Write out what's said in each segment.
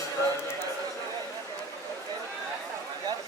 रिश्तेदार की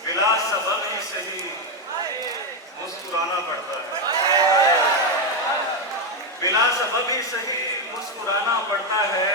बिला सबब ही सही मुस्कुराना पड़ता है, बिला सबब ही सही मुस्कुराना पड़ता है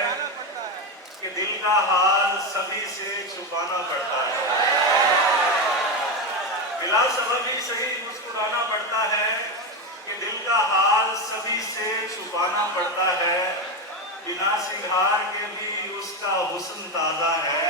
कि दिल का हाल सभी से छुपाना पड़ता है। बिला सबब ही सही मुस्कुराना पड़ता है कि दिल का हाल सभी से छुपाना पड़ता है। बिना सिंगार के भी उसका हुस्न ताजा है,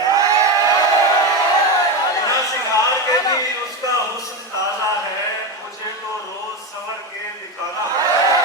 बिना सिंगार के भी उसका हुस्न ताजा है। मुझे तो रोज संवर के दिखाना पड़ता है।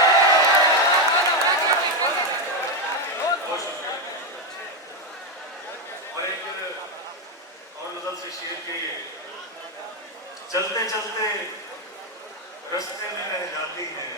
और एक और गजल से शेर के चलते चलते रास्ते में रह जाती हैं,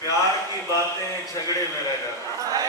प्यार की बातें झगड़े में रह जाती हैं।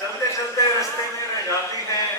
चलते चलते रास्ते में रह जाती हैं,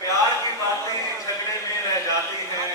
प्यार की बातें झगड़े में रह जाती हैं।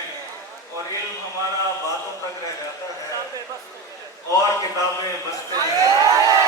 और इल्म हमारा बातों तक रह जाता है और किताबें बस्ते में रह जाती हैं।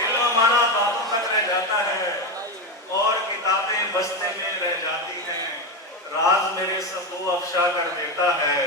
इल्म हमारा बातों तक रह जाता है और किताबें बस्ते में रह जाती हैं। राज मेरे सब वो अफशा कर देता है,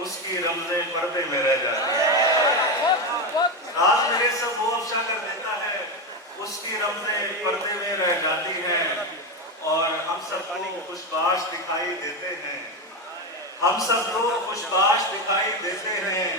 उसकी रमज़ें पर्दे में रह जाती हैं। राज मेरे सब वो अफशा कर देता है, उसकी रमज़ें पर्दे में रह जाती हैं। और हम सबको खुशबाश दिखाई देते हैं, हम सबको खुशबाश दिखाई देते हैं,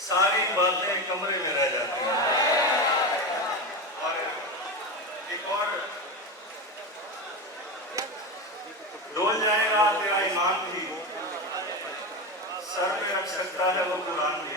सारी बातें कमरे में रह जाती हैं। और एक और, डोल जाएगा तेरा ईमान भी, सर पे रख सकता है वो कुरान भी।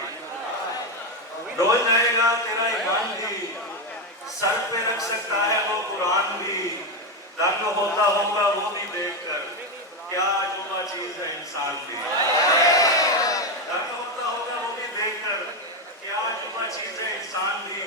डोल जाएगा तेरा ईमान भी, सर पे रख सकता है वो कुरान भी। दंग होता होगा वो भी देखकर, क्या अजूबा चीज है इंसान भी। दंग होता होगा वो भी देखकर, क्या अजूबा चीज है इंसान भी।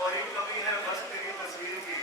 और एक कमी है बस तेरी तस्वीर की,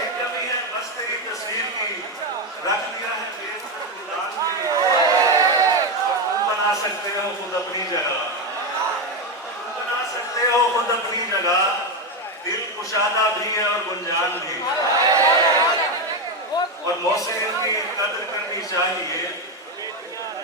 एक कमी है बस तेरी तस्वीर की, रख दिया है मेज पर गुलाम भी। और तुम बना सकते हो खुद अपनी जगह, तुम बना सकते हो खुद अपनी जगह। दिल कुशादा भी है और गुंजान भी। और मौसीक़ी की कदर करनी चाहिए,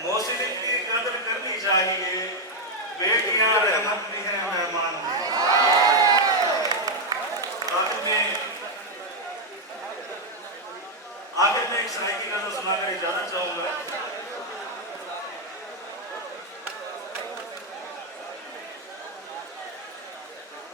मौसीक़ी की कदर करनी चाहिए। बेटियां रहमत भी है मेहमान भी। आखिर में एक शायरी की नज़र सुनाकर इजाजत चाहूंगा।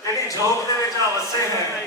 तेरी झोंक दे विच वसे हैं,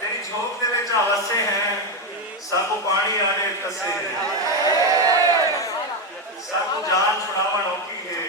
तेरी झोंक दे विच वसे हैं, साकू पानी आड़े कसे हैं। साकू जान छुड़ावन औखी है,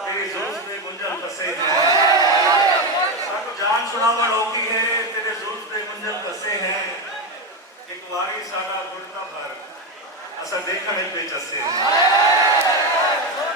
तेरी जुल्फ में गुंजल फसे हैं। साकू जान छुड़ावन औखी है, तेरे जुल्फ में गुंजल फसे हैं। एक वारी साडा घुटता भर असा देखने पे चसे हैं।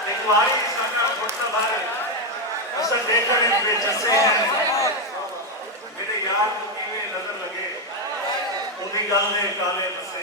एक वारी साडा घुटता भर असा देखने पे चसे हैं। मेरे यार को किवें नजर लगे, उन्हीं गल दे काले बसे।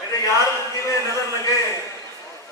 मेरे यार को किवें नजर लगे,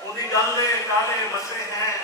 उन्हीं गल दे काले बसे हैं।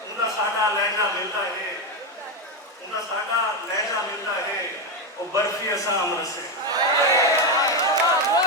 उनका साडा लहजा मिलता है, उनका साडा लहजा मिलता है, वो बर्फी असा अमरसे।